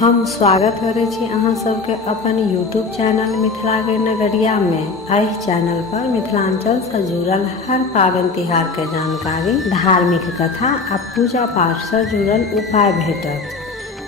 हम स्वागत करै छी अहाँ सबके अपन यूट्यूब चैनल मिथिला के नगरिया में। एहि चैनल पर मिथिलांचल से जुड़ल हर पाबनि तिहार के जानकारी, धार्मिक कथा आ पूजा पाठ से जुड़ल उपाय भेटत।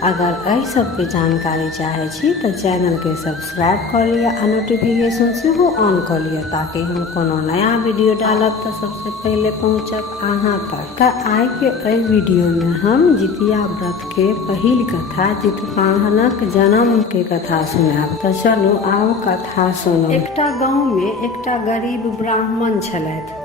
अगर एहि सबके जानकारी चाहे छी तो चैनल के सब्सक्राइब कर लिया आ नोटिफिकेशन सेहो ऑन कर लिया, ताकि हम कोनो नया वीडियो डालब तो सबसे पहले पहुंचत अहाँ तक। आइ के एहि वीडियो में हम जितिया व्रत के पहिल कथा जितवाहनक जन्म के कथा सुनाब। तो चलू आउ कथा सुनू। एकटा गाँव में एकटा गरीब ब्राह्मण छलथि।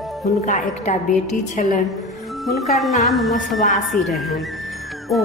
हुनका एकटा बेटी छलनि। हुनकर नाम मसवासी रहनि। ओ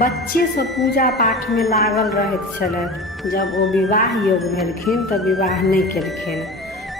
बच्चे से पूजा पाठ में लागल रहैत छलथि। जब ओ विवाह योग्य भेलखिन तऽ विवाह नहि केलखिन।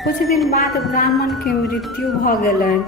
कुछ दिन बाद ब्राह्मण के मृत्यु भऽ गेलनि।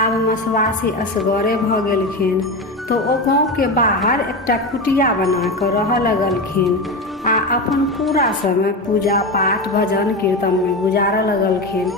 आब मसवासी असगरे भऽ गेलखिन तो ओ गाँव के बाहर एकटा कुटिया बना कऽ रहऽ लगलखिन आ अपन पूरा समय पूजा पाठ भजन कीर्तन में गुजारऽ लगलखिन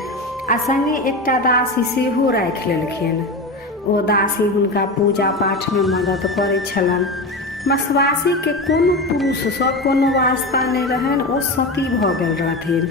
आ संगे एकटा दासी सेहो राखि लेलखिन। ओ दासी हुनका पूजा पाठ में मदद करै छलनि। मसवासी के कोनो पुरुष सँ कोनो वास्ता नहि रहनि। ओ सती भऽ गेल रहथिन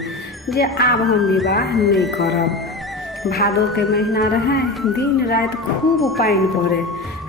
जे आब हम विवाह नहि करब। भादो के महीना रहे, दिन राति खूब पानि पड़े,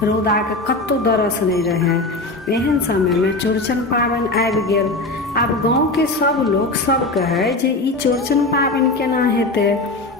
रौदा के कतौ दरस नहीं रहे। एहन समय में चौड़चन पाबनि आबि गेल। आब गाँव के सब लोग सब कहे जे ई चौड़चन पाबनि केना हेतै।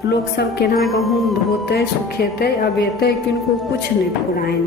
लोग सब केना गहूम धोते सुखेते अबेते, किनको कुछ नहीं फुराइन।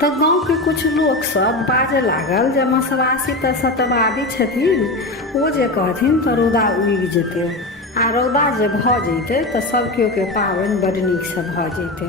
तो गाँव के कुछ लोग सब बाजे लागल जे मसवासी तो सतवादी छथिन, ओ जे कहथिन तो रौदा उगि जेतै आ रौदा जे भऽ जैते तो सब केओ के पाबनि बड़ नीक से भऽ जैते।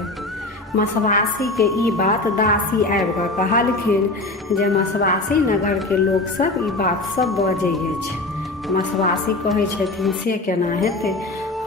मसवासी के ई बात दासी आबि कऽ कहलखिन जे मसवासी नगर के लोग सब ई बात सब बजै अछि। मसवासी कहै छथिन से केना हेतै।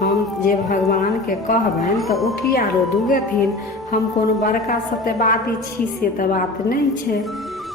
हम जे भगवान के कहबनि तऽ ओ किया रौद उगेथिन। हम कोनो बड़का सत्यवादी छी से तऽ बात नहीं छै।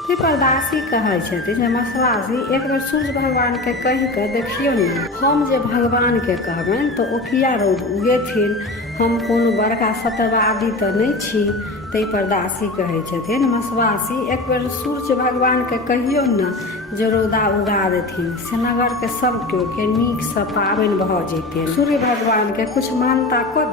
ते पर दासी कहै छथिन जे मसवासी एक बेर सूर्य भगवान के कहि कऽ देखियौ ने। हम जे भगवान के कहबनि तऽ ओ किया रौद उगेथिन। हम कोनो बड़का सत्यवादी तऽ नहीं छी। तै पर दासी कहै छथिन मसवासी एक बेर सूर्य भगवान के कहियौ न जे रौदा उगा देथिन, से नगर के सब केओ के नीक से पाबनि भऽ जैतै। सूर्य भगवान के कुछ मानता कऽ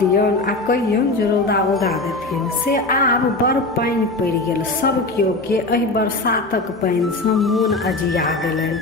दियौन आ कहियौन जे रौदा उगा देथिन। से आब बड़ पानि पड़ि गेल। सब केओ के एहि बरसातक पानि सँ मोन अजिया गेलनि।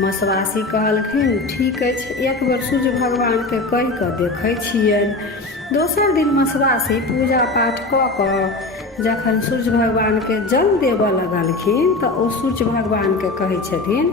मसवासी कहलखिन ठीक अछि, एक बेर सूर्य भगवान के कहि कऽ देखै छियनि। दोसर दिन मसवासी पूजा पाठ कऽ कऽ जखन सूर्य भगवान के जल देबऽ लगलखिन तऽ ओ सूर्य भगवान के कहै छथिन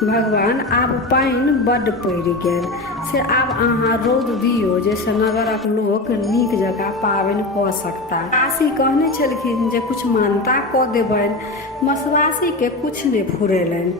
भगवान आब पानि बड्ड पड़ि गेल, से आब अहाँ रौद दियौ जैसे नगरक लोक नीक जकाँ पाबनि कऽ सकता। दासी कहने छलखिन जे कुछ मानता कऽ देबनि। मसवासी के कुछ नहि फुरेलनि।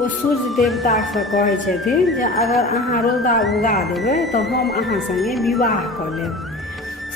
ओ सूर्य देवता से कहै छथिन जे अगर अहाँ रौदा उगा देबै तऽ हम अहाँ संगे विवाह कऽ लेब।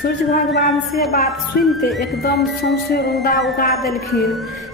सूर्य भगवान से बात सुनते एकदम सौंसे रौदा उगा देलखिन।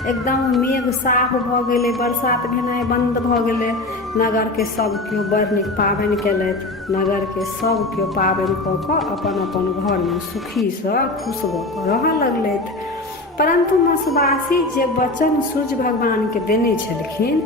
एकदम मेघ साफ भऽ गेलै, बरसात भेनाइ बंद भऽ गेलै। नगर के सब केओ बड़ नीक पाबनि केलथि। नगर के सब केओ पाबनि कऽ कऽ अपन अपन घर में सुखी सँ खुश भऽ कऽ रहऽ लगलथि। परंतु मसवासी जे वचन सूर्य भगवान के देने छलखिन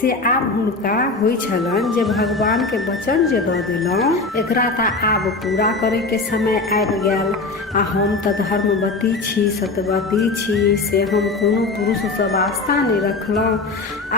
से आब हुनका होइ छलनि जे भगवान के वचन जे दऽ देलहुँ एकरा तऽ आब पूरा करे के समय आबि गेल। आ हम तऽ धर्मवती छी, सत्यवती छी, से हम कोनो पुरुष सँ वास्ता नहि रखलहुँ।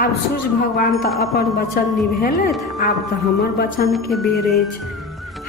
आब सूर्य भगवान तऽ अपन वचन निभेलथि, आब तऽ हमर वचन के बेर अछि।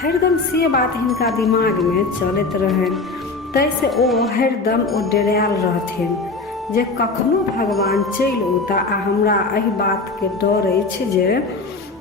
हरदम से बात हिनका दिमाग में चलैत रहनि। तैसे ओ हरदम ओ डरायल रहथिन जे कखनो भगवान चलि औता आ हमरा एहि बात के डर अछि जे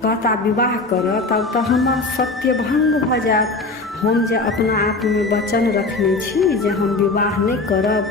कहता विवाह करऽ तब तऽ हमर सत्य भंग भऽ जायत। हम जे अपना आप में वचन रखने छी जे हम विवाह नहीं करब,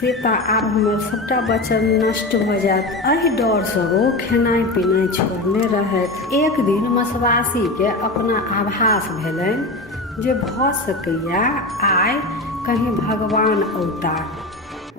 से तऽ आब हमर सबटा वचन नष्ट भऽ जायत। एहि डर सँ ओ खेनाइ पिनाइ छोड़ने रहथि। एक दिन मसवासी के अपना आभास भेलनि जे भऽ सकैया आइ कहीं भगवान औता।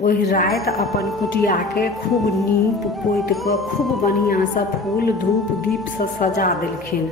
ओहि राति अपन कुटियाके खूब नीप पोति कऽ खूब बढ़िआँसँ फूल धूप दीपसँ सजा देलखिन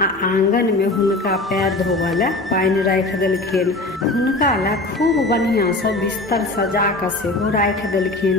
आ आँगनमे हुनका पैर धोबऽ लए पानि राखि देलखिन। हुनका लए खूब बढ़िआँसँ बिस्तर सजा कऽ सेहो राखि देलखिन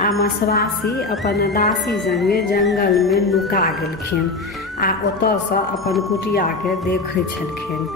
आ मसवासी अपन दासी सङ्गे जङ्गलमे नुका गेलखिन आ ओतऽसँ अपन कुटियाके देखै छलखिन।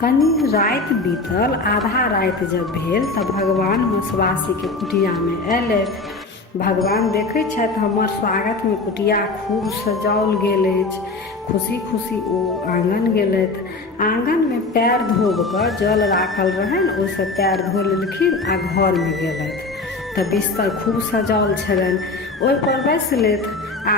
कनि राति बीतल, आधा राति जब भेल तऽ भगवान मसवासीके कुटियामे अयलथि। भगवान देखै छथि हमर स्वागतमे कुटिया खूब सजाओल गेल अछि। खुशी खुशी ओ आँगन गेलथि। आँगनमे पैर धोब कऽ जल राखल रहनि, ओहिसँ पैर धो लेलखिन आ घरमे गेलथि तऽ बिस्तर खूब सजाओल छलनि। ओहिपर बैसि लेथि आ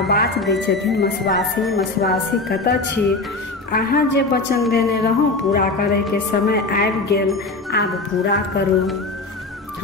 आवाज दै छथिन, मसवासी मसवासी कतऽ छी? अहाँ जे वचन देने रहौं पूरा करैके समय आबि गेल, आब पूरा करू।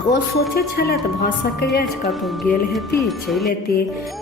ओ सोचै छलथि भऽ सकैत अछि कतहु गेल हेती, चलि एती।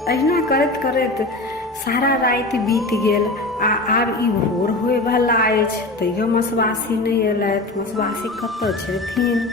अहिना करैत करैत सारा राति बीत गेल आ आब ई भोर होयवला अछि, तैयो मसवासी नहि अयलथि। मसवासी कतऽ छथिन?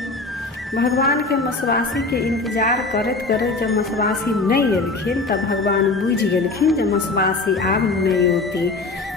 भगवानके मसवासीके इंतजार करैत करैत जब मसवासी नहीं एलखिन तऽ भगवान बुझि गेलखिन जे मसवासी आब नहीं औती।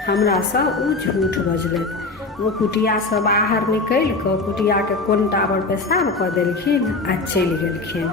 हमरासँ ओ झूठ बजलथि। ओ कुटियासँ बाहर निकलि कऽ कुटियाके कोनटा पर पेशाब कऽ देलखिन आ चलि गेलखिन।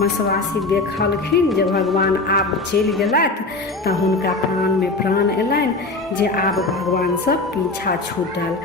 मसवासी देखलखिन जे भगवान आब चलि गेलथि तऽ हुनका प्राणमे प्राण अयलनि जे आब भगवानसँ पीछा छूटल।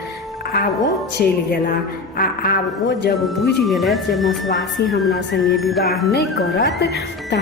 आब ओ चलि गेला आ आब ओ जब बुझि गेलथि जे मसवासी हमरा सङ्गे विवाह नहि करत तऽ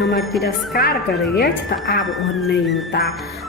हमर तिरस्कार करै अछि तऽ आब ओ नहि औता।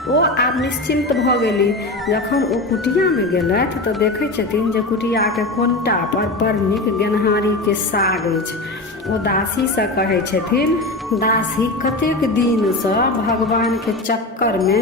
ओ आब निश्चिंत भऽ गेली। जखन ओ कुटियामे गेलथि तऽ देखै छथिन जे कुटियाके कोनटा पर बड़ नीक गेनहारीके साग अछि। ओ दासीसँ कहै छथिन, दासी कतेक दिनसँ भगवानके चक्करमे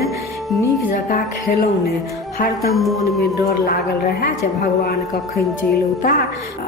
नीक जकाँ खेलौं ने, हरदम मोनमे डर लागल रहए जे भगवान कखन चलि औता।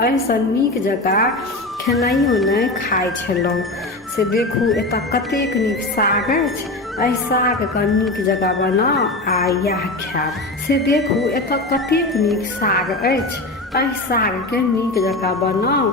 एहिसँ नीक जकाँ खेनाइयो नहि खाइ छलहुँ। से देखू एतऽ कतेक नीक साग अछि, एहि सागके नीक जकाँ बनाउ आ इएह खायब। से देखू एतऽ कतेक नीक साग अछि, एहि सागके नीक जकाँ बनाउ,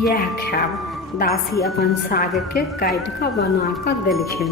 इएह खायब। दासी अपन सागके काटि कऽ बना कऽ देलखिन।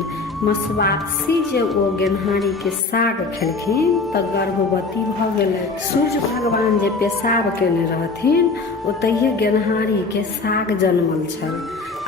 मसवासी जे ओ गेनहारीके साग खेलखिन तऽ गर्भवती भऽ गेलै। सूर्य भगवान जे पेशाब केने रहथिन ओतहिए गेनहारीके साग जन्मल छल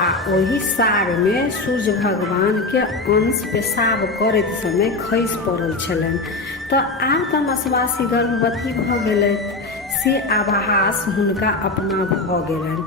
आ ओहि सागमे सूर्य भगवानके अंश पेशाब करैत समय खसि पड़ल छलनि। तऽ आब तऽ मसवासी गर्भवती भऽ गेलथि, से आभास हुनका अपना भऽ गेलनि।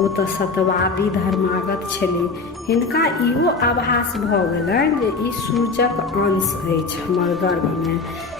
ओ तऽ सत्यवादी धर्मागत छली। हिनका इहो आभास भऽ गेलनि जे ई सूर्यक अंश अछि हमर गर्भमे।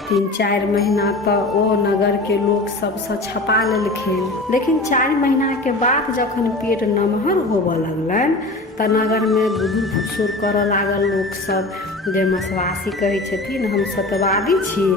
3-4 महीना तऽ ओ नगरके लोक सबसँ छपा लेलखिन, लेकिन 4 महीनाके बाद जखन पेट नमहर होबऽ लगलनि तऽ नगरमे गुदुर फुसुर करऽ लागल लोकसब जे मसवासी कहै छथिन हम सत्यवादी छी,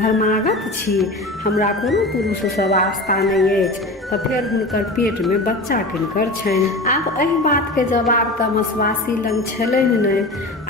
धर्मागत छी, हमरा कोनो पुरुषसँ वास्ता नहि अछि। तऽ फेर हुनकर पेटमे बच्चा किनकर छनि? आब एहि बातके जवाब तऽ मसवासी लग छलनि नहि।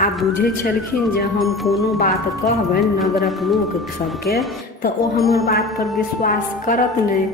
आब बुझै छलखिन जे हम कोनो बात कहबनि नगरक लोक सबके तऽ ओ हमर बात पर विश्वास करत नहि।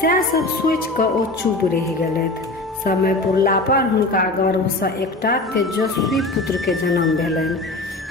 सएह सब सोचि कऽ ओ चुप रहि गेलथि। समय पुरला पर हुनका गर्भसँ एकटा तेजस्वी पुत्रके जन्म भेलनि।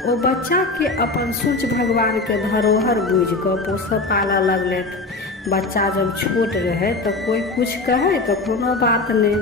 ओ बच्चाके अपन सूर्य भगवानके धरोहर बुझि कऽ पोसऽ पालऽ लगलथि। बच्चा जब छोट रहै तऽ कोई कुछ कहै तऽ कोनो बात नहि,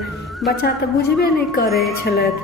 बच्चा तऽ बुझबे नहि करै छलथि।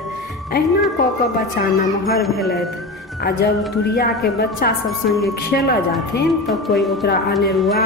अहिना कऽ कऽ बच्चा नमहर भेलथि आ जब तुरियाके बच्चा सब सङ्गे खेलऽ जाथिन तऽ कोई ओकरा अनेरुआ,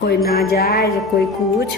कोई नाजायज, कोई कुछ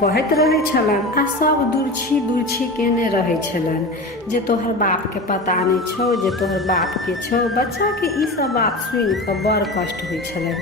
कहैत रहै छलनि आ सब दुरछी केने रहै छलनि जे तोहर बापके पता नहि छौ, जे तोहर बापके छौ। बच्चाके ई सब बात सुनि कऽ बड़ कष्ट होइ छलनि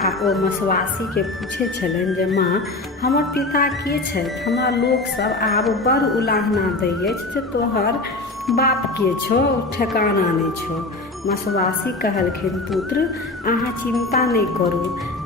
आ ओ मसवासीके पूछै छलनि जे माँ हमर पिता के छथि? हमरा लोक सब आब बड़ उलाहना दै अछि जे तोहर बाप के छौ, ठेकाना नहि छौ। मसवासी कहलखिन पुत्र अहाँ चिंता नहि करू,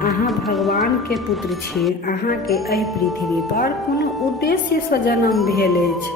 अहाँ भगवानके पुत्र छी। अहाँके एहि पृथ्वी पर कोनो उद्देश्यसँ जन्म भेल अछि।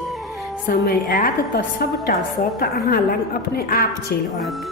समय आयत तऽ सबटा सत्य अहाँ लग अपने आप चलि आयत।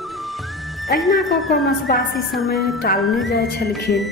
अहिना कऽ कऽ मसवासी समय टालने जाइ छलखिन।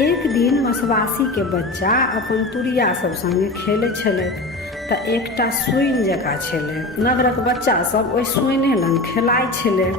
एक दिन मसवासीके बच्चा अपन तुरिया सब सङ्गे खेलै छलथि। तऽ एकटा सुइन जकाँ छलै। नगरक बच्चा सब ओहि सुइने लग खेलाइ छलै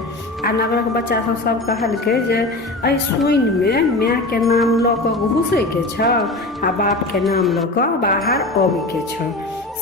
आ नगरक बच्चा सब कहलकै जे एहि सुइनमे मायके नाम लऽ कऽ घुसैके छौ आ बापके नाम लऽ कऽ बाहर अबैके छौ।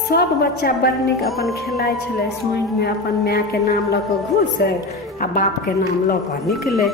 सब बच्चा बड़ नीक अपन खेलाइ छलै, सुइनमे अपन मायके नाम लऽ कऽ घुसै आ बापके नाम लऽ कऽ निकलै।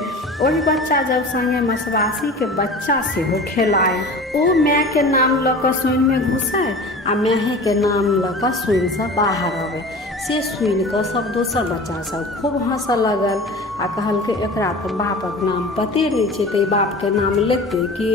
ओहि बच्चा जब संगे मसवासीके बच्चा सेहो खेलाय, ओ मायके नाम लऽ कऽ सुइनमे घुसै आ मायके नाम लऽ कऽ सुइनसँ बाहर अबै। से सुनिकऽ सब दोसर बच्चा सब खूब हँसऽ लागल आ कहलकै एकरा तऽ बापक नाम पते नहि छै, तऽ बापके नाम लेतै कि।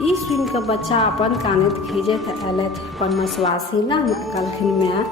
ई सुनिकऽ बच्चा अपन कानैत खीजैत अयलथि अपन मसवासी लग। कहलखिन माय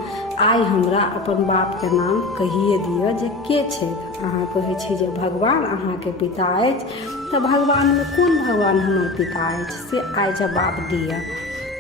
आइ हमरा अपन बापके नाम कहिए दिअ जे के छै। अहाँ कहै छी जे भगवान अहाँके पिता अछि, तऽ भगवानमे कोन भगवान हमर पिता अछि से आइ जवाब दिअ।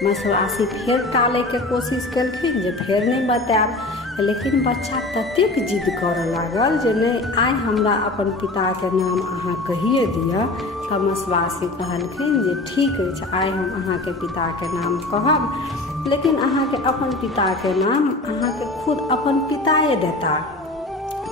मसवासी फेर टालैके कोशिश केलखिन जे फेर नहि बतायब, लेकिन बच्चा ततेक जिद करऽ लागल जे नहि आइ हमरा अपन पिताके नाम अहाँ कहिए दिअ। तऽ मसवासी कहलखिन जे ठीक अछि, आइ हम अहाँके पिताके नाम कहब, लेकिन अहाँके अपन पिताके नाम अहाँके खुद अपन पिताए देता।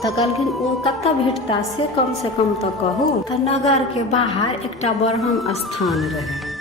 तऽ कहलखिन ओ कतऽ भेटता से कम तऽ कहू। तऽ नगरके बाहर एकटा ब्रह्म स्थान रहै।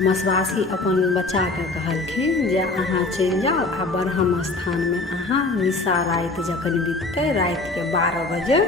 मसवासी अपन बच्चाके कहलखिन जे अहाँ चलि जाउ आ ब्रह्म स्थानमे अहाँ निशा राति जखन बीततै, रातिके 12 बजे,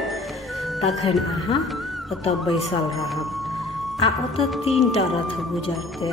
तखन अहाँ ओतऽ बैसल रहब आ ओतऽ 3टा रथ गुजरतै।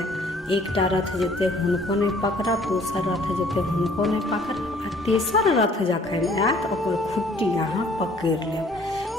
एकटा रथ जेतै हुनको नहि पकड़ब, दोसर रथ जेतै हुनको नहि पकड़ब, आ तेसर रथ जखन आयत ओकर खुट्टी अहाँ पकड़ि लेब।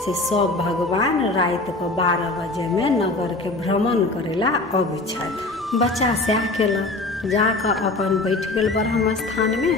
से सब भगवान रातिके 12 बजेमे नगरके भ्रमण करै लए अबै छथि। बच्चा सएह केलक, जाकऽ अपन बैठ गेल ब्रह्म स्थानमे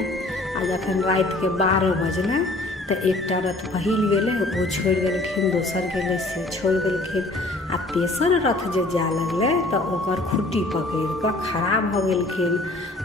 आ जखन रातिके 12 बजलै तऽ एकटा रथ पहिल गेलै ओ छोड़ि देलखिन, दोसर गेलै से छोड़ि देलखिन, आ तेसर रथ जे जाय लगलै तऽ ओकर खुट्टी पकड़ि कऽ खड़ा भऽ गेलखिन।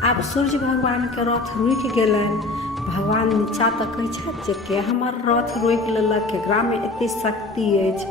आब सूर्य भगवानके रथ रुकि गेलनि। भगवान नीचाँ तकै छथि जे के हमर रथ रोकि लेलक, केकरामे एतेक शक्ति अछि।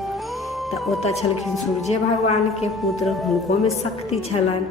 तऽ ओतऽ छलखिन सूर्य भगवानके पुत्र, हुनकोमे शक्ति छलनि।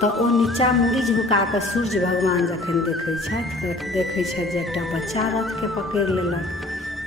तऽ ओ नीचाँ मुड़ी झुका कऽ सूर्य भगवान जखन देखै छथि जे एकटा बच्चा रथके पकड़ि लेलक,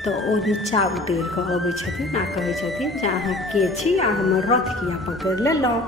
तऽ ओ नीचाँ उतरि कऽ अबै छथिन आ कहै छथिन जे अहाँ के छी आ हमर रथ किया पकड़ि लेलहुँ।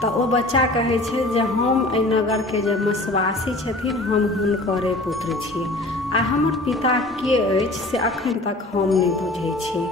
तऽ ओ बच्चा कहै छै जे हम एहि नगरके जे मसवासी छथिन हम हुनकरे पुत्र छी आ हमर पिता के अछि से एखन तक हम नहि बुझै छी।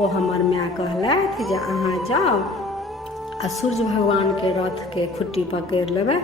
ओ हमर माय कहलथि जे अहाँ जाउ आ सूर्य भगवानके रथके खुट्टी पकड़ि लेबै,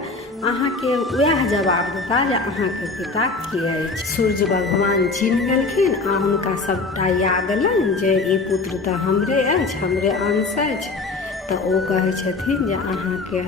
अहाँके वएह जवाब देता जे अहाँके पिता के अछि। सूर्य भगवान चिन्ह गेलखिन आ हुनका सभटा याद एलनि जे ई पुत्र तऽ हमरे अछि, हमरे अंश अछि। तऽ ओ कहै छथिन जे अहाँके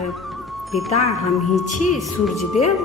पिता हम ही छी, सूर्यदेव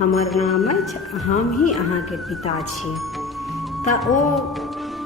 हमर नाम अछि, हम ही अहाँके पिता छी। तऽ ओ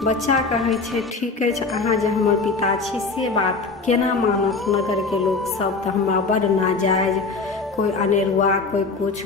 बच्चा कहै छै ठीक अछि, अहाँ जे हमर पिता छी से बात केना मानत नगरके लोक सब, तऽ हमरा बड़ नाजायज, कोई अनेरुआ, कोई कुछ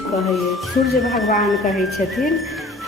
कहै अछि। सूर्य भगवान कहै छथिन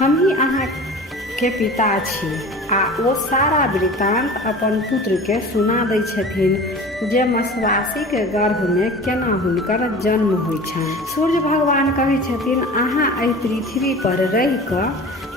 हम ही अहाँके पिता छी आ ओ सारा वृत्तांत अपन पुत्रके सुना दै छथिन जे मसवासीके गर्भमे केना हुनकर जन्म होइ छनि। सूर्य भगवान कहै छथिन अहाँ एहि पृथ्वी पर रहि कऽ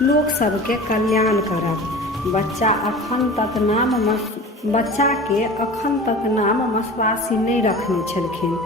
लोक सबके कल्याण करब। बच्चाके अखन तक नाम मसवासी नहि रखने छलखिन।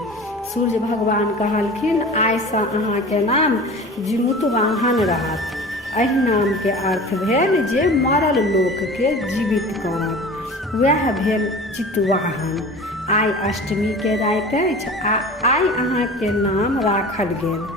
सूर्य भगवान कहलखिन आइसँ अहाँके नाम जीमुतवाहन रहत। एहि नामके अर्थ भेल जे मरल लोकके जीवित करब, वएह भेल चितवाहन। आइ अष्टमीके राति अछि आ आइ अहाँके नाम राखल गेल।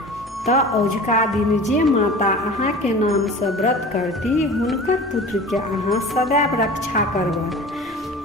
तऽ अजुका दिन जे माता अहाँके नामसँ व्रत करती हुनकर पुत्रके अहाँ सदैव रक्षा करबै,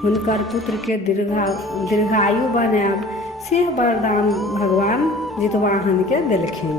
हुनकर पुत्रके दीर्घायु बनायब, से वरदान भगवान जितवाहनके देलखिन।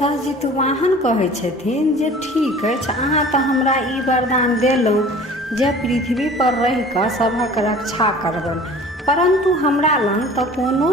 तऽ जितवाहन कहै छथिन जे ठीक अछि, अहाँ तऽ हमरा ई वरदान देलहुँ जे पृथ्वी पर रहि कऽ सभक रक्षा करबनि, परन्तु हमरा लग तऽ कोनो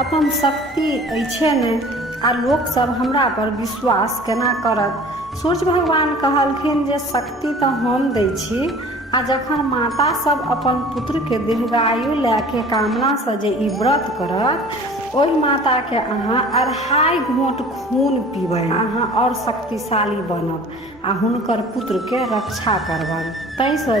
अपन शक्ति अछि नहि आ लोक सब हमरा पर विश्वास केना करत। सूर्य भगवान कहलखिन जे शक्ति तऽ हम दै छी आ जखन माता सब अपन पुत्रके दीर्घायु लए के कामनासँ जे ई व्रत करत ओहि माता के अहाँ 2.5 घोंट खून पीबै, अहाँ और शक्तिशाली बनब आ हुनकर पुत्र के रक्षा करबनि। ताहिसँ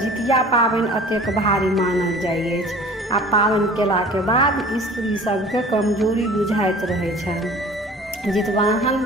जितिया पाबनि अतेक भारी मानल जाइ अछि आ पाबनि केलाके बाद स्त्री सबके कमजोरी बुझाइत रहै छनि। जितवाहन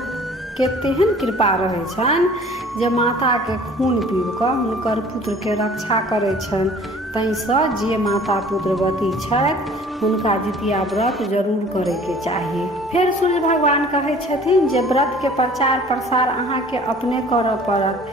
के तेहन कृपा रहै छनि जे माता के खून पीब कऽ हुनकर पुत्र के रक्षा करै छनि। ताहिसँ जे माता पुत्रवती छथि हुनका जितिया व्रत जरूर करैके चाही। फेर सूर्य भगवान कहै छथिन जे व्रत के प्रचार प्रसार अहाँके अपने करऽ पड़त,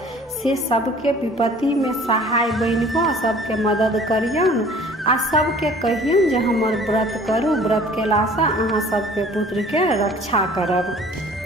से सबके विपत्ति में सहाय बनि कऽ सबके मदद करियौन आ सबके कहियौन जे हमर व्रत करू, व्रत केलासँ अहाँ सबके पुत्र के रक्षा करब।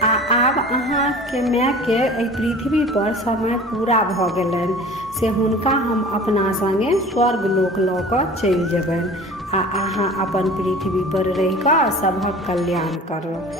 आब अहाँके माय के एहि पृथ्वी पर समय पूरा भऽ गेलनि से हुनका हम अपना संगे स्वर्ग लोक लऽ कऽ चलि जेबनि आ अहाँ अपन पृथ्वी पर रहि कऽ सभक कल्याण करब।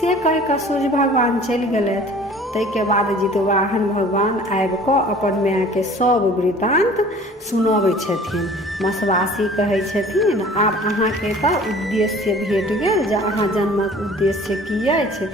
से कहि कऽ सूर्य भगवान चलि गेलथि। ताहिके बाद जितवाहन भगवान आबि कऽ अपन माय के सब वृतांत सुनबै छथिन। मसवासी कहै छथिन आब अहाँके तऽ उद्देश्य भेट गेल जे अहाँ जन्मक उद्देश्य की अछि,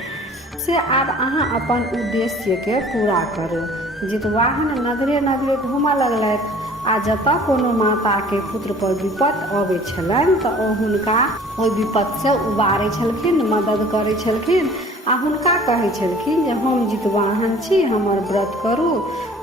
से आब अहाँ अपन उद्देश्य के पूरा करू। जितवाहन नगरे नगरे घूमऽ लगलथि आ जतऽ कोनो माता के पुत्र पर विपत अबै छलनि तऽ ओ हुनका ओहि विपत से उबारै छलखिन, मदद करै छलखिन आ हुनका कहै छलखिन जे हम जितवाहन छी, हमर व्रत करू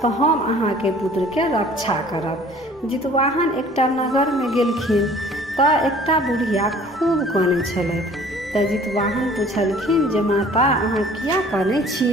तऽ हम अहाँके पुत्र के रक्षा करब। जितवाहन एकटा नगर में गेलखिन तऽ एकटा बुढ़िया खूब कानै छलथि। तऽ जितवाहन पूछलखिन जे माता अहाँ किया कानै छी?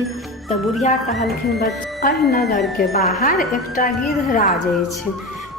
तऽ बुढ़िया कहलखिन एहि नगर के बाहर एकटा गिद्धराज अछि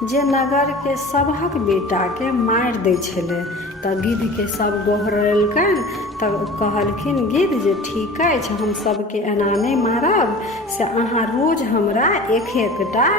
जे नगर के सभक बेटा के मारि दै छलै। तऽ गिद्ध के सब गोहरलकनि तऽ कहलखिन गिद्ध जे ठीक अछि, हम सबके एना नहि मारब, से अहाँ रोज हमरा एकटा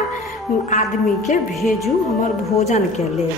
आदमी के भेजू हमर भोजन के लेल।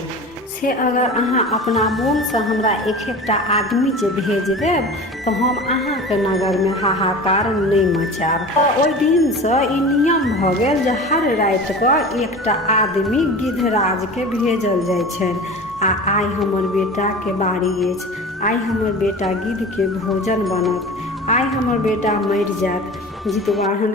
से अगर अहाँ अपना मोनसँ हमरा एकटा आदमी जे भेज देब तऽ हम अहाँके नगर में हाहाकार नहि मचायब। ओहि दिनसँ ई नियम भऽ गेल जे हर राति कऽ एकटा आदमी गिद्धराज के भेजल जाइ छनि आ आइ हमर बेटा के बारी अछि, आइ हमर बेटा गिद्ध के भोजन बनत, आइ हमर बेटा मरि जायत। जितवाहन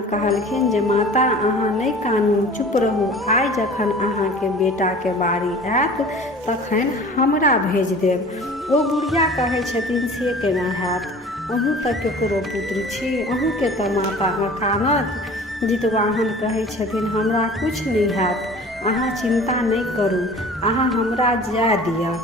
कहलखिन जे माता अहाँ नहि कानू, चुप रहू, आइ जखन अहाँके बेटा के बारी आयत तखन हमरा भेज देब। ओ बुढ़िया कहै छथिन से केना हैत, अहूँ तऽ केकरो पुत्र छी, अहूँ के तऽ माता कानत। जितवाहन कहै छथिन हमरा कुछ नहीं हैत, अहाँ चिंता नहीं करू, अहाँ हमरा जाय दिअ।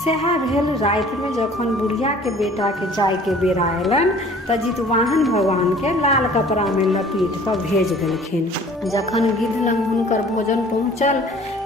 सएह भेल। राति में जखन बुढ़िया के बेटा के जाय के बेरा अयलनि तऽ जितवाहन भगवान के लाल कपड़ा में लपेट कऽ भेज देलखिन। जखन गिद्ध लग हुनकर भोजन पहुँचल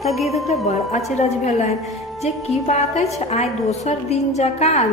तऽ गिद्ध के बड़ अचरज भेलनि जे की बात अछि, आइ दोसर दिन जकाँ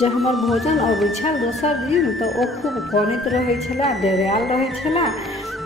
जे हमर भोजन अबै छल दोसर दिन तऽ ओ खूब कानैत रहै छले, डेरायल रहै छले,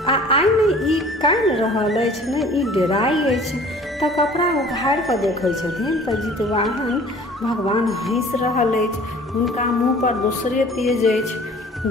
आ आइ नहि ई कानि रहल अछि ने ई डेराइ अछि। तऽ कपड़ा उघारि कऽ देखै छथिन तऽ जितवाहन भगवान हँसि रहल अछि, हुनका मुँह पर दोसरे तेज अछि।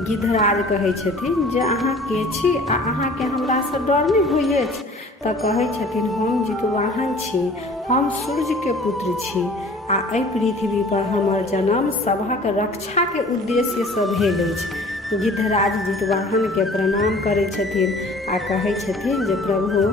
गिद्धराज कहै छथिन जे अहाँ के छी आ अहाँके हमरासँ डर नहि होइ अछि? तऽ कहै छथिन हम जितवाहन छी, हम सूर्य के पुत्र छी आ एहि पृथ्वी पर हमर जन्म सभक रक्षा के उद्देश्य से भेल अछि। गिद्धराज जितवाहन के प्रणाम करै छथिन आ कहै छथिन जे प्रभु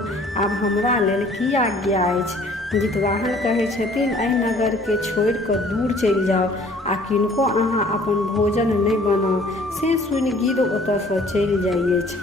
आब हमरा लेल की आज्ञा अछि? जितवाहन कहै छथिन एहि नगर के छोड़ि कऽ दूर चलि जाउ आ किनको अहाँ अपन भोजन नहि बनाउ। से सुनि गिद्ध ओतयसँ चलि जाइ अछि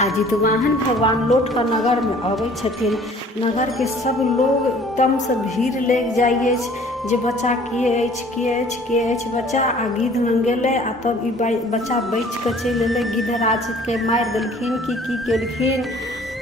आ जितवाहन भगवान लौट कऽ नगर में अबै छथिन। नगर के सब लोग एकदम से भीड़ लागि जाइ अछि जे बच्चा के अछि, के अछि, के अछि बच्चा। आ गिद्ध लग गेलै आ तब ई बच्चा बचि कऽ चलि एलै। गिद्धराज के मारि देलखिन कि की केलखिन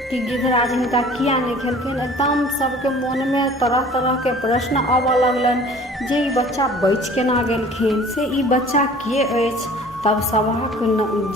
कि गिद्धराज हिनका किया नहीं खेलखिन, एकदम सबके मोन में तरह तरह के प्रश्न आबऽ लगलनि जे ई बच्चा बचि केना गेलखिन, से ई बच्चा के अछि। तब सभक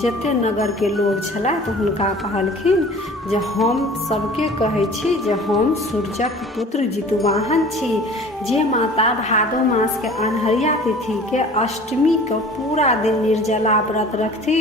जते नगर के लोग छलथि हुनका कहलखिन जे हम सबके कहै छी जे हम सूर्यक पुत्र जितवाहन छी, जे माता भादो मास के अन्हरिया तिथि के अष्टमी के पूरा दिन निर्जला व्रत रखती,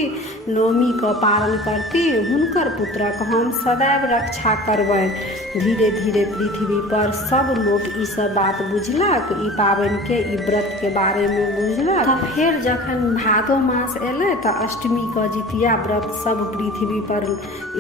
नवमी का पारण करती, हुनकर पुत्रक हम सदैव रक्षा करबनि। धीरे धीरे पृथ्वी पर सब लोग ई सब बात बुझलक, ई पाबनि के, ई व्रत के बारे में बुझलक। तो फिर जखन भादो मास एलै तऽ अष्टमी के जितिया व्रत सब पृथ्वी पर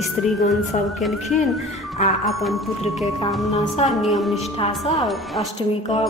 स्त्रीगण सब केलखिन आ अपन पुत्र के कामना से नियम निष्ठा से अष्टमी का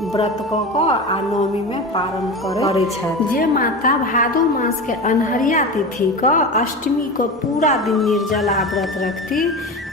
व्रत कऽ कऽ आ नवमी में पारण करै छथि। जे माता भादो मास के अन्हरिया तिथि का अष्टमी को पूरा दिन निर्जला व्रत रखती,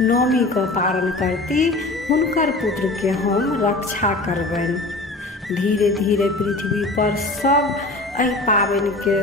नवमी को पारण करती, हुनकर पुत्र के हम रक्षा करबनि। धीरे धीरे पृथ्वी पर सब एहि पाबनि के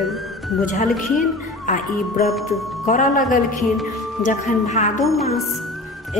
बुझलखिन आ ई व्रत करऽ लगलखिन। जखन भादो मास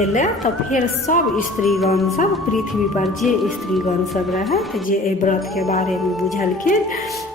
एलै तऽ फिर सब स्त्रीगण सब पृथ्वी पर जे स्त्रीगण सब रहत जे एहि व्रत के बारे में बुझलखिन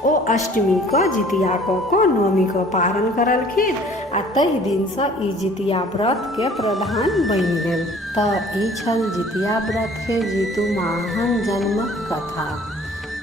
ओ अष्टमी के जितिया कऽ कऽ नवमी के पारण करलखिन आ ताहि दिन से ई जितिया व्रत के प्रधान बनि गेल। तऽ ई छल जितिया व्रत के जीतू महान जन्मक कथा।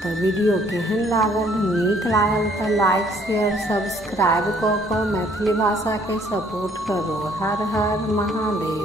तो वीडियो केहन लागल, नीक लागल तो लाइक शेयर सब्सक्राइब कऽ मैथिली भाषा के सपोर्ट करो। हर हर महादेव।